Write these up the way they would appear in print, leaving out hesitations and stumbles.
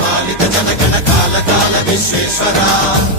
పాలిత జనగణ కాల కాల విశ్వేశ్వర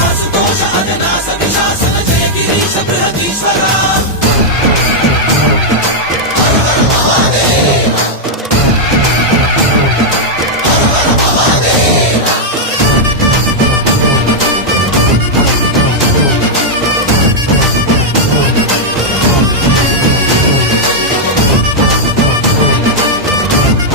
ఆశుతోష అజనాశ విశాసన జయ గిరీశ బృహదీశ్వర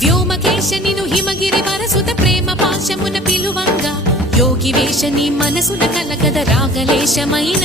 వ్యోమకేశనిను హిమగిరి వరసుత ప్రేమ పాశమున పిలువంగా యోగి వేషని మనసున కలకద రాగలేశమైన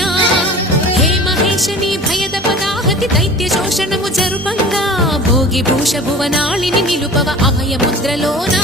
హే మహేశని భయద పదాహతి దైత్య శోషణము జరుపంగా భోగి భూష భువనాళిని నిలుపవ అభయ ముద్రలోన